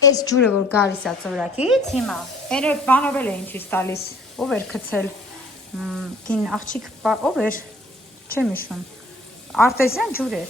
այս ջուրը որ գալիս է ծորակից, հիմա հերոք բանով էլ է ինչից տալիս, ով էր գցել, կին աղջիկ, ով էր, չեմ հիշում, արտեզյան ջուր էր։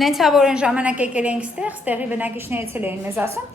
Նենցա որ են ժամանակ եկել էինք ստեղի բնակիչներից էլ էին մեզ ասում,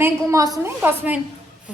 մենք ում ասում են,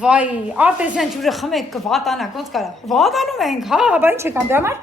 վայ, արտեզյան ջուրը խմեք կվատանակ, ոնց կարա, վատանում ենք, հա, բա ինչ եկան, դրա համար,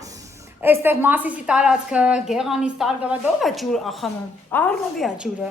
այստեղ Մասիսի տարածքը, Գեղանից Տարգավադ, ով է ջուր ախմում, Արնովի է ջուրը։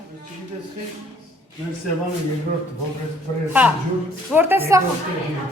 Մենք Սևանը երկրորդ ողրեց Հա, ջուր։ որտեղ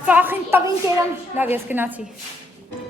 սախին տղին կերան, լավ ես գնացի։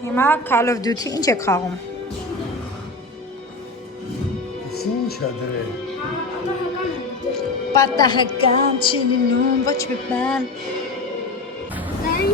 Հիմա Call of Duty ինչ եք խաղում։ Ինչ է դրել։ Պատահական չի լինում, ոչ մի բան։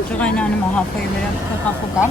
Ջղայնանում ահապոյի վրա խախուկա։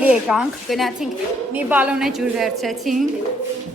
Եկանք, գնացինք մի բալոն է ջուր վերցրեցինք,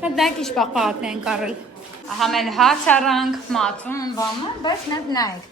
մենք ինչ պաղպաղակն ենք առել, Համել հաց արանք, մածուն բանը, բայց նայեք,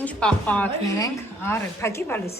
ինչ պահպահակներ ենք, արը, փակի բալիս,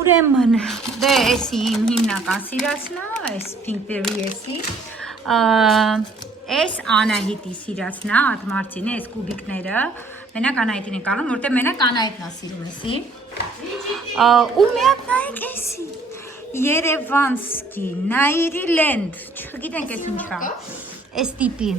ուրեմն, դե էսի իմ հիմնական սիրացնա, այս Pinkberry էսի, այս Անահիտի սիրացնա, ատմարցին է, այս կուբիկները, մենակ Անահիտին ենք անում, որտեղ մենակ Անահիտն է սիրում էսի, ու միակ նայեք էսի, Երևանսկի, Նայիրիլենդ, չգիտենք էս ինչա, այս տիպի,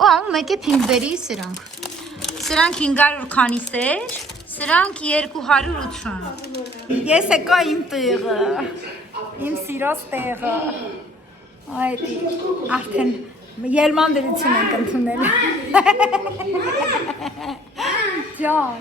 ու ամու մեկ է Pinkberry սրանք, սրանք 500 քանիսեր, սրանք 280, ես եկա իմ տեղը, իմ սիրոս տեղը, այդի, արդեն ելման դրություն ենք ընդունել, ճան,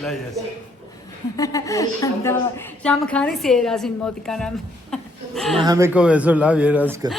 Լա ես։ Ժամը քանիս երազին մոտիկանամ, Համեկով այսօր լավ երազ կա։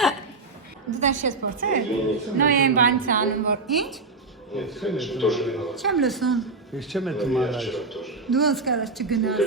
դու դա շես պորցել, նո են բանից անում, որ ինչ, չեմ լսում, Ես չեմ էտում առաջ։ դու ոնց կարաս չգնաս,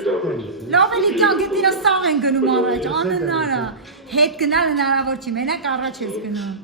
լավ էլի կյան գետիրա սաղ են գնում առաջ, անհնար է, հետ գնալ հնարավոր չի, մենակ առաջ ես գնում,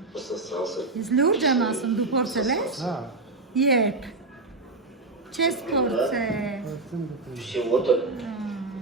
ես լուրջ եմ ասում, դու փորձել ես, Հա, երբ, չես փորձել, Всего-то.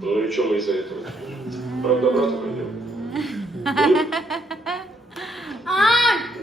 Ну и что мы из-за этого? Правда, брата пойдем?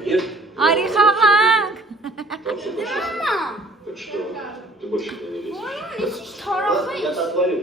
Нет? արի խաղանք, Там все больше. Так что ты больше туда не лезешь. Я-то отвалю.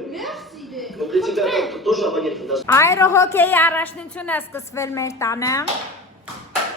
Но для тебя это тоже абонент не даст. Այրոհոքեյի առաջնությունը սկսվել մեր տանը,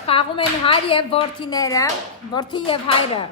խաղում են հայր և որդիները, որդի և հայրը,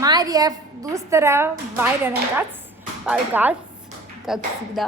մայր և դուստրը, վայրը ննկաց, պարկաց, как всегда.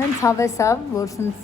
Նենց հավեսավ, որ սնց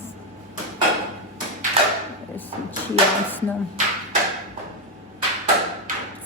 չի անցնում,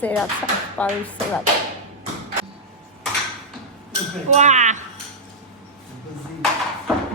ծերացան, պարուր սրատ.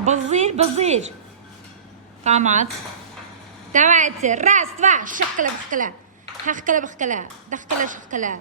Բզիր, կամաց, давайте, раз, два, շխկլա, հախկլա, դախկլա, շխկլա.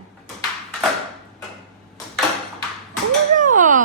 Ուրա,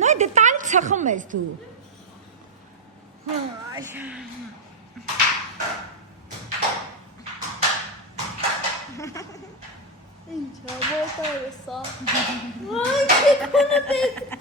նոյ դե տալի ծխում ես դու.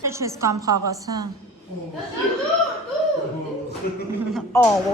Չէ չես կամ խաղաս, հա? Ով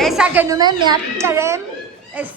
Էսա գնում եմ միակ կրեմ, ես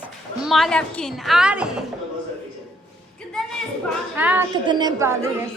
մալավքին, արի Հա, կդնեմ բալիր ես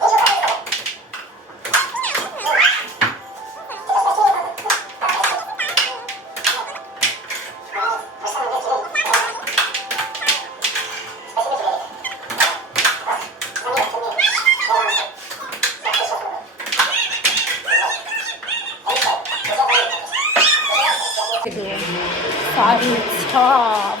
Սարից չավ,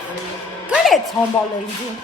կրեց համբալը ինձին,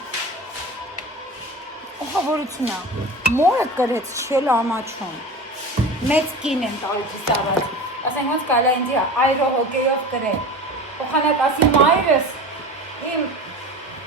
ողավորություն է, մորը կրեց չել ամաչոն, մեծ կին են տարիքի սավաց, ասենք ոնց կալա ինձի այրո հոգեյով կրել, ոխանակ ասի մայրս, իմ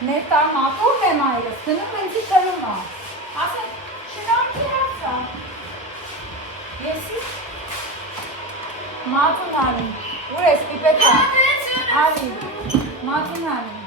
ներտար մատուրն է մայրս, գնում ինձի կրում է, ասենք շնորքի հացա, եսի մատուն արին, ուր ես պիպետա, արի, մատուն արին,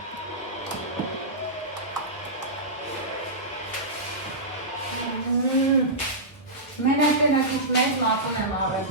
մենակ տենակ ինչ մեծ մատուն եմ արել,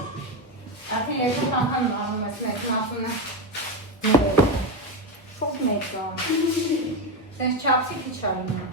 արդեն երկու անգամ անում ես մեծ մատունը, շուտ մեծ անում, սենց չապսի քիչ արինում,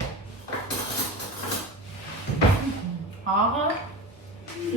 հաղը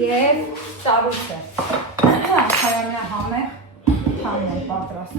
և սարուցը, հայամնա համեղ, թամն են պատրաստ,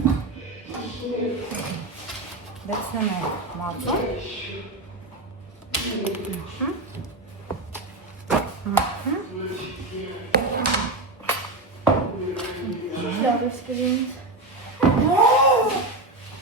դեցնում ենք մածուն,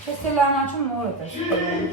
Ես էլ ամաչում մորդ ես կրում,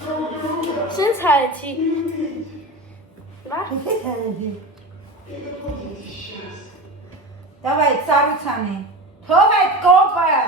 Since հայեցի։ Давай, ծառուցանի։ Թող այդ կոպը։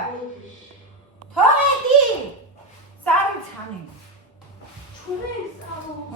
Թող էդի։ Ծառուցանի։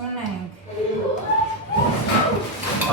Ունենք։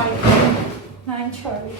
Այ, նայն չորի։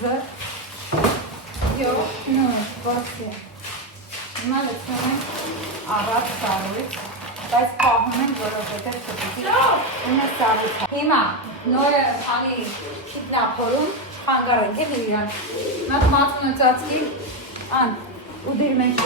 Զոր։ Յո, նո, բացի։ Հիմա լցնում ենք առած ծառույց, բայց պահում ենք, որովհետև չպիտի ունես ծառույց։ Հիմա նորը անի շիտնափորում խանգարենք էլ իրան։ Նախ մածուն է ծածկի, ան, ու դիր մենք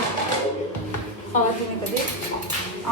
խաղատին է կդիր,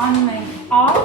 անում ենք աղ,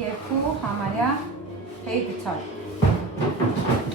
երկու համարյա հեի գծար։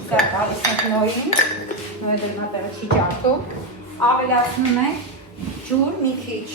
Սա կալիս ենք նոյին, նոյը դրմատերը չի ճարդում, ավելացնում ենք ջուր մի քիչ։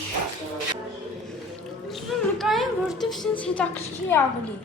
Նկային, որտև սենց հետաքրքիր է ավելի։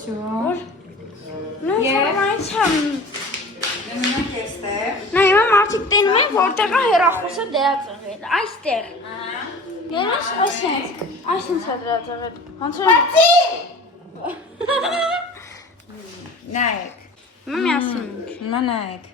Ջուր։ Նույնից եմ։ Դեմնակ եստեղ։ Նա հիմա մարդիկ տենում են, որտեղ է հեռախոսը դրած եղել, այստեղ։ Երես այսենց է դրած եղել։ Բացի։ Նայեք։ Հիմա միասին ենք։ Հիմա նայեք։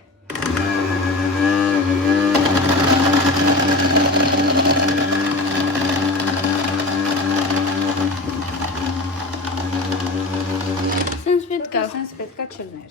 Սենց պետք է։ Սենց պետքա չլներ։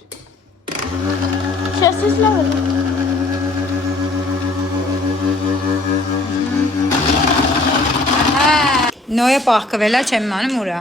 Չես ես լավ է։ Նոյը պահկվել է, չեմ իմանում ուրա։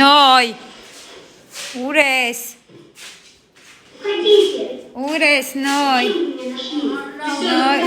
Նոյ։ Ուր ես։ Ուր ես, Նոյ։ Նոյ։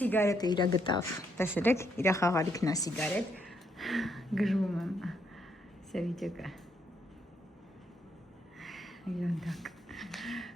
Սիգարետը իրա գտավ, տեսել եք, իրա խաղալիքն է սիգարետ, գժվում եմ, սևիճեկը, իրանտակ,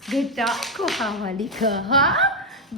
գտա քո խաղալիքը, հա,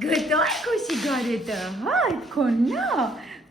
գտա քո սիգարետը, հա, այդ քոննա,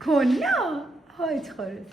հա, այդ խորդ,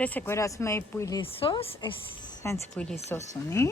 տեսեք, որ ասում էի պույլիսոս, ես հենց պույլիսոս ունի,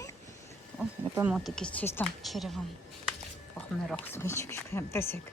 նեպե մոտիկից ցույց տամ, չերևում, տեսեք,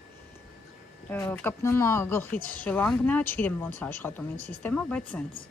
կպնում է գլխից շլանգն է, չգիտեմ ոնց է աշխատում ինձ սիստեմը, բայց սենց,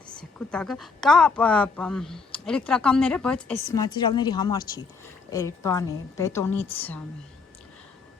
տեսեք, ու տագը, կա էլեկտրականները, բայց այս մատերիալների համար չի, բանի, բետոնից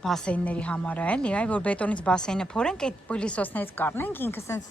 բասեյնների համար է, այ որ բետոնից բասեյնը փորենք, այդ պույլիսոսներից կառնենք, ինքը սենց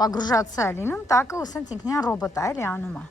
պագրուժացա է լինում, տակը ու սենց ինքնյան ռոբոտ է, էլի անում է։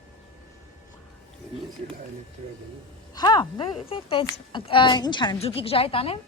Հա, տենց, ինչ անեմ, ձուկիկ ժայտ անեմ,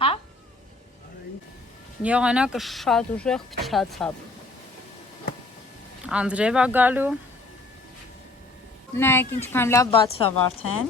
հա, եղանակը շատ ուժեղ պչացավ, Անդրև է գալու, նայեք ինչքան լավ բացավ արդեն,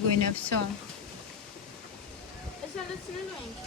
գույնը վսո, Ես ալեցնելու ենք,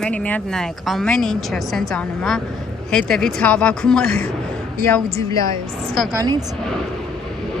մենի միատ նայեք, ամեն ինչը սենց անում է, հետևից հավաքում է, Я удивляюсь. Սկականից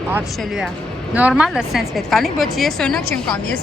ապշելու է։ Նորմալը սենց պետք ալին, բայց ես օրինակ չեմ կամ, ես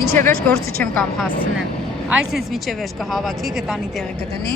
մինչև վերջ գործը չեմ կամ հասցնեմ։ Այս սենց մինչև վերջ կհավաքի, կտանի տեղը կտնի։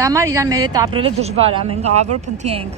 Դա համար իրան մեր հետ ապրելը դժվար է, մենք ավոր փնթի ենք։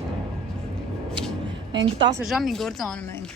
Մենք 10 ժամ մի գործ անում ենք։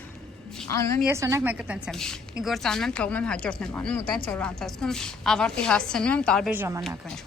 Անում եմ, ես օրինակ մեկը տենց եմ։ Մի գործ անում եմ, թողում եմ հաջորդն եմ անում, ու տենց օրվա ընթացքում ավարտի հասցնում եմ տարբեր ժամանակներ։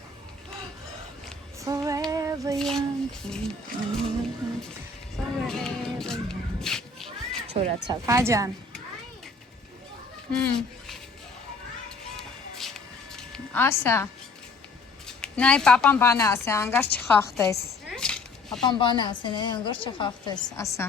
Forever young, forever young. Չորացավ, հա ջան։ Ասա։ Նայ պապան բան է ասել, անգար չխախտես։ Պապան բան է ասել, անգար չխախտես, ասա։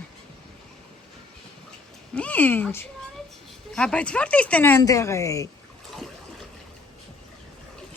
Ինչ։ Հա բայց որտե՞ց տենա ընդեղ է։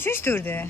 Չիշ դուրդ է։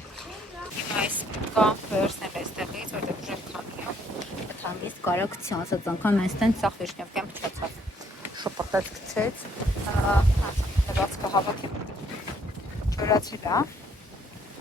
Այս կամ ֆերսն էլ այստեղից, որտեղ ուժեղ քամի է, այդ հանգիստ կարակցի ասած անգամ այնստեն ծախ վիշնյովկյան փչացավ, շոպոտած գցեց, տված կհավաքի չորացրի դա,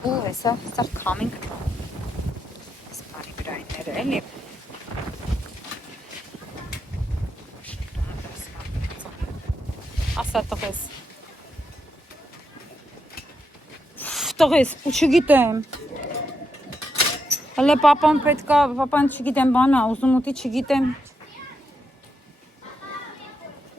ու հեսա սար քամին կթա, այս բարի գրայները էլի, ասա տղես, ու չգիտեմ, Հələ papan պետքա, papan չգիտեմ բանա, ուզում ուտի չգիտեմ։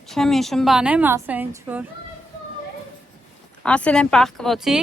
Չեմ իշում բան եմ ասել ինչ-որ։ Ասել եմ պաղկվոցի։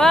Բա։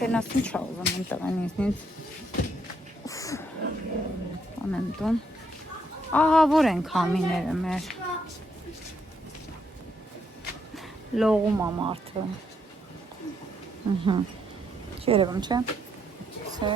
Տենաս ինչ ա ուզում եմ տղան ինձնից։ Անեմ տուն։ Ահա որ են քամիները մեր։ Լողում ա մարդը։ Չի երևում, չէ՞։ Սա։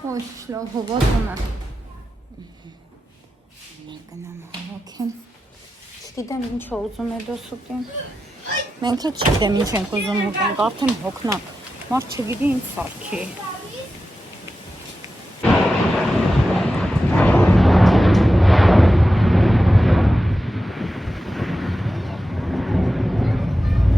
Ոյ, շլով հովոտում է։ Գնամ հավաքեմ։ Չգիտեմ ինչ է ուզում է դոսուտին։ Մենք էլ չգիտեմ ինչ ենք ուզում ուտենք, արդեն հոգնակ։ Մարդ չգիտի ինչ սարքի։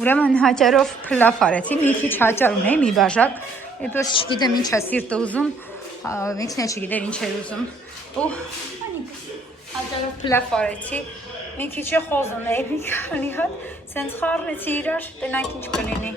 Ուրեմն հաճարով փլավ արեցի, մի քիչ հաճար ունեի, մի բաժակ, այդպես չգիտեմ ինչ է սիրտը ուզում, ինքն էլ չգիտեր ինչ էր ուզում, ու հաճարով փլավ արեցի, մի քիչ է խոզ ունեի, մի քանի հատ, սենց խառնեցի իրար, տնանք ինչ կլինի։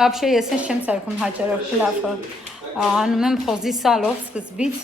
Вообще ես ես չեմ սարքում հաճարով փլավը, անում եմ խոզի սալով սկզբից,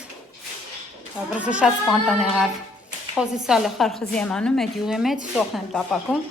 просто շատ սպանտան եղավ, խոզի սալը խարխզի եմ անում, այդ յուղի մեջ սոխն եմ տապակում,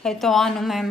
հետո անում եմ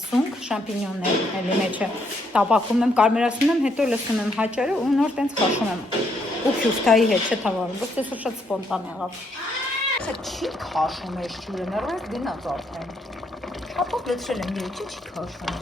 սունկ, շամպինյոններ, էլի մեջը տապակում եմ, կարմերացնում եմ, հետո լսում եմ հաճարը ու նոր տենց խաշում եմ։ Ու քյուֆտայի հետ չթավարում, բայց այսօր շատ սպոնտան եղավ։ Չի քաշում ես ջուրը, ներողեք գնաց արդեն։ Չափով լցրել եմ ջուրը, չի քաշում։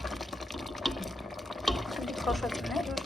Չի քաշածներ որ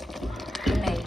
գնեի։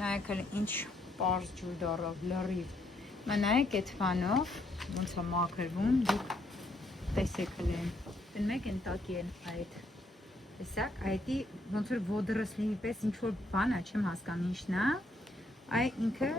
Նայեք էլ ինչ պարզ ջուր դառավ, լրիվ։ Նայեք այդ բանով, ոնց է մաքրվում, դուք տեսեք հլեն, մեկ են տակի են այդ, տեսակ, այդի ոնց որ ոդրսլինի պես ինչ-որ բան է, չեմ հասկանում ինչն է, այ ինքը,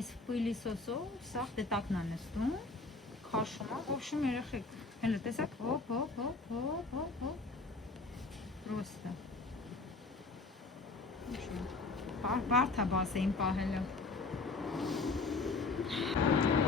այս պույլի սոսով, սաղ դետակն է նստում, քաշում է, ոբշում երեխեք, հելը տեսակ, հոպ, պրոստը, բարդ է բասեին պահելը,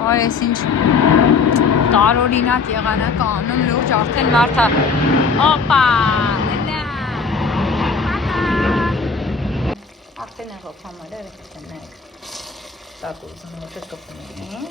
Այ ես ինչ տարօրինակ եղանակ անում լուրջ արդեն մարդը օպա արդեն եղավ համարը տնեք տակ ուզում եմ կպնում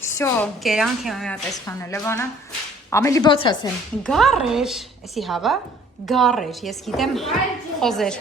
Всё, կերանք եմ մի հատ այսքան էլ բանա ամելի բոց ասեմ գարեր էսի հավա Գարեր, ես գիտեմ խոզեր։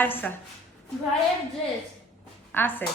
Այսա։ Բարև ձեզ։ Ասես։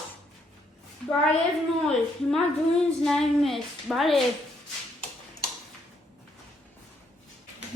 Բարև նոր, հիմա դու ինձ նայում ես, բարև։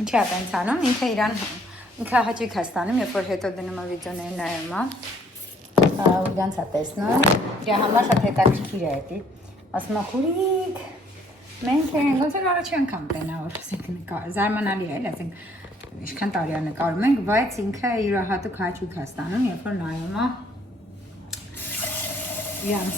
Ինչի է տենց անում, ինքը իրան, ինքը հաճիկ է ստանում, երբ որ հետո դնում է վիդեոներ նայում, ու իրանց է տեսնում, իր համար շատ հետաքրքիր է էդի, ասում է խուրիկ, մենք ենք, ոնց էլ առաջի անգամ տենա, որ զարմանալի է, ասենք, ինչքան տարի նկարում ենք, բայց ինքը յուրահատուկ հաճույք է ստանում, երբ որ նայում է իրանց։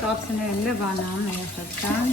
Կապսները լվանան, երեխական,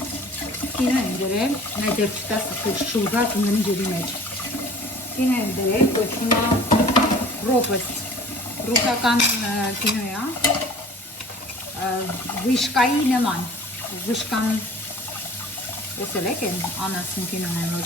կինո են դրել, նա դեր չտաս շուլգած ունենի ջերի մեջ։ Կինո են դրել, կոչվում է ռոպստ, ռուսական կինո է, վիշկայի նման, վիշկան, ոսել եք են անասին կինոն են, որ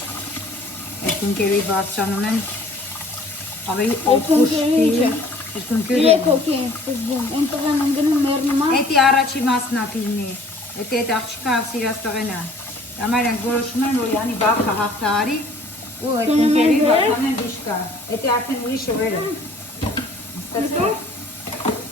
այդ ընկերուի բարձրանում են, ավելի օպուշտի, Երեք հոգի են սկզբում, այնտեղ են ընգնում մեռնում է։ Էդի առաջի մասն է ֆիլմի, էդի այդ աղջիկը սիրած տղեն է։ Համար ենք որոշում են, որ յանի բախը հաղթահարի ու այդ ընկերի վարդանեն վիշկա։ Էդի արդեն ուրիշ ուղեր է։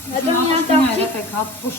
Հետո մի ատաղջիկ։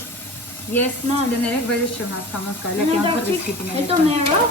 Ես դներեք, բայց ես չեմ հասկանում, կարելի է կյանքը ռիսկի դնել։ Հետո մեռավ։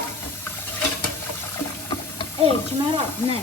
Չմեռավ, նե։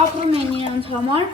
Ապրում են իրանց համար,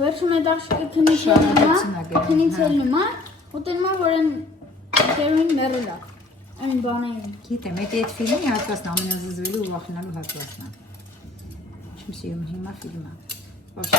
վերջում է դաղշիկը քնից հելնում է, ու տենում է, որ են կերույն մեռել է, այն բանային։ Գիտեմ, էդի այդ ֆիլմի հատվածն ամենազզվելու ու վախենալու հատվածն է։ Չեմ սիրում հիմա ֆիլմը, ոչ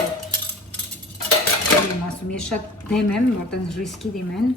եմ ասում, ես շատ դեմ եմ, որտեղ ռիսկի դեմ են,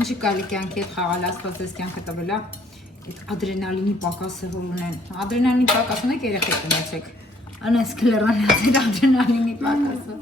ինչի կարելի կյանքի հետ խաղալ, Աստված ես կյանքը տվել է, այդ ադրենալինի պակասը որ ունեն, ադրենալինի պակաս ունեք երեխեք ունեցեք, անես կլերանացել ադրենալինի պակասը,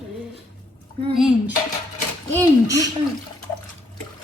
ինչ,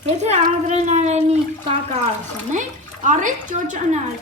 Եթե ադրենալինի պակաս ունեք, առեք ճոճարան,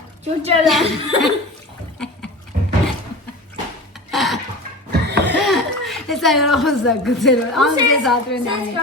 ես այո խոզա գծերով, անձես ադրենալին,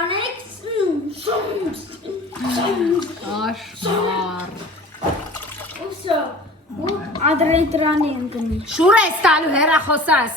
աշմար, ադրետրանի ընկնի շուր ես տալու հեռախոսաս,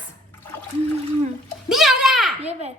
դիարա, Եվ է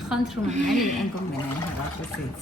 խնդրում եմ էլի ընկում մենային հեռախոսից,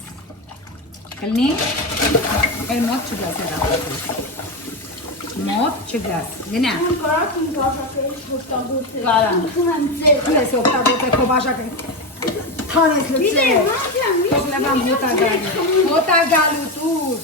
կլնի, էլ մոտ չգաս հեռախոսից, մոտ չգաս, գնա, Կարակ իմ բաժակերից հոտագործել Կարա։ Ուղղում ձեր ես օգտագործել քո բաժակը, թանես լծել, Պոկլավան հոտագալու տուր,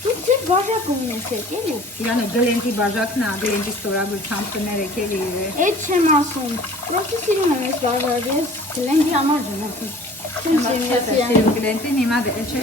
Դու ձեր բաժակ ունեցեք, էլի իրանը գլենտի բաժակն է, գլենտի ստորագրությամբ կներեք էլի Էդ չեմ ասում, պրոստը սիրում եմ ես բաժակ, ես գլենտի համար ժնացում Սիրում գլենտին, հիմա դե չէ,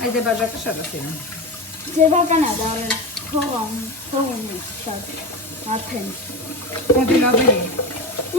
այս դե բաժակը շատ է սիրում Ձևական է դարել, փողում ես շատ, արդեն Բաբելաբելի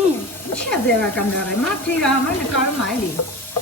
Ինչ Ինչի է ձևական դարը, մարդը իր համար նկարում է էլի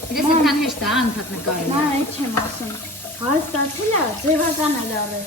Իրես այդքան հեշտ է անդհատ նկարել Ման էդ չեմ ասում, հաստատել է, ձևական է դարել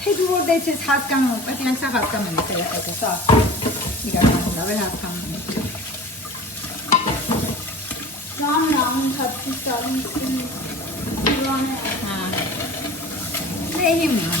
Թե դու որ դեցես հասկանում, բայց իրանք սա հասկանում ես երեխեքը, սա իրականում լավ էլ հասկանում ես Ժամն ամունքատ պիստալին սինի, դիվանը Դե հիմա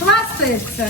Խվաստերցը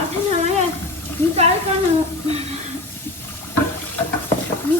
Արդեն համարը մի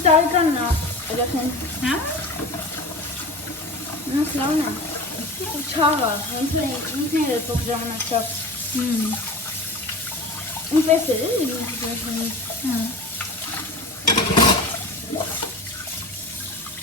տարեկանն է երեխեն Հա? Նոս լավն է Չաղա, ինքն է փոք ժամանակ չավ Ինպես է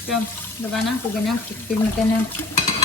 Շոմ, դվանանք ու գնանք ֆիլմը տնենք,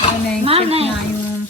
գնենք, չեք նայում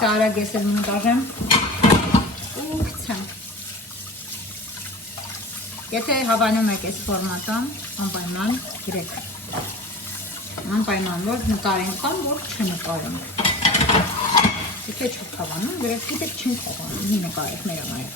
Սա արագ ես էլ մոնտաժեմ ու գցեմ Եթե հավանում եք այս ֆորմատը, անպայման գրեք Անպայման, որ նկարենք կամ որ չնկարենք Եթե չեք հավանում, գրեք գիտեք չենք խողանում, մի նկարեք մեր ամայը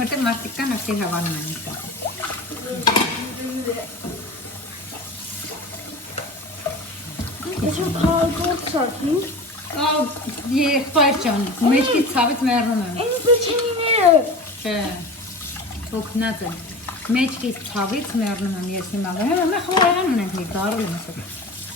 Որտեղ մարդիկ կան, ովքեր հավանում են իսկապես Ես ու քաղաքորդ սարքին Եղբայր ջան, մեջքից ցավից մեռնում եմ Էնի պեչենիները Չէ, հոգնած եմ Մեջքից ցավից մեռնում եմ ես հիմա Մե խորան ունենք մի դարու եմ ասել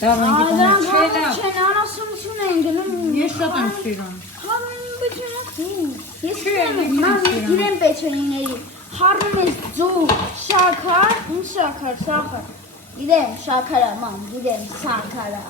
Դարու Դրանք չէ լավ չեն անասունություն են գնում Ես շատ եմ սիրում Հարում պեչենացին Ես Չէ, իրեմ իրեմ պեչենիների Հարում ես ձու, շաքար, ինչ շաքար, սախար Իրեմ շաքարա, ման, իրեմ սախարա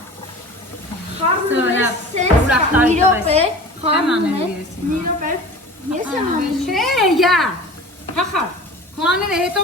Հարում ես սենց մի րոպե Հարում ես մի րոպե Ես եմ անում Չէ, я Хахар, хуанելը հետո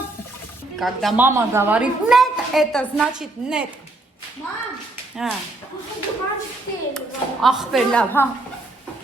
Когда мама говорит нет, это значит нет Մամ, Ախպեր լավ, հա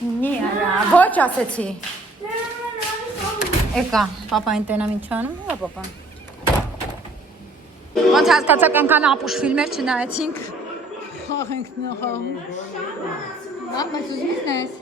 Մի արա, ոչ ասեցի Եկա, պապային տենամ ինչ անում, հա պապան Ոնց հասկացակ անգան ապուշ ֆիլմեր չնայեցինք Խաղ ենք նխաղում Բապ, բայց ուզում ես նայես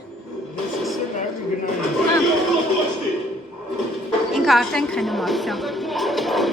Ինքը արդեն քնում արդյոք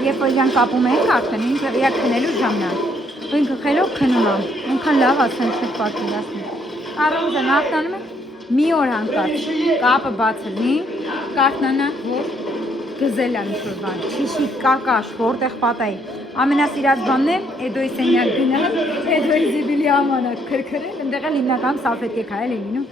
Երբ որ իրան կապում ենք արդեն, ինքը իրա քնելու ժամն է Ու ինքը խելով քնում է, ինքան լավ ասեն չեք պատկերացնում Առողջը նախտանում եք մի օր հանկարծ կապը բաց լինի, կարտնանա, որ գզել է ինչ-որ բան, չիշի կակաշ, որտեղ պատայի Ամենասիրած բանն է, Էդոյի սենյակ գնալ, Էդոյի զիբիլի ամանակ քրքրել, ընդեղ էլ հիմնական սալֆետկեկ հայել է լինում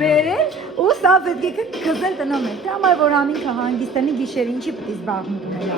Բերել ու սալֆետկեկը գզել տնոմ է, դա համար որ ամինքը հանգիստանի գիշերը ինչի պտի զբաղմուկ ունենա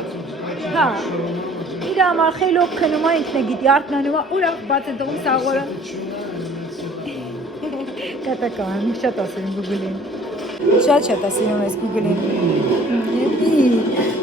Հա, իր համար խելոք քնում է ինքն է գիտի, արտնանում է, ուրախ բաց է դողում սաղորը Կատական, շատ ասել եմ գուգլին Շատ շատ ասում ես Google-ին։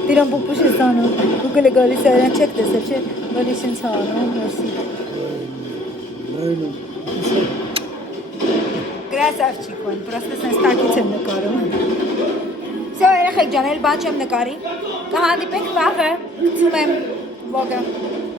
Դիրան փոփուշ է ստանում։ Google-ը գալիս է, այն չեք տեսել, չէ՞։ Գալիս են ցանում, մերսի։ Красавчик он, просто ստակից եմ նկարում։ Всё, երեխեք ջան, էլ բան չեմ նկարի։ Կհանդիպենք վաղը, գցում եմ վոգը։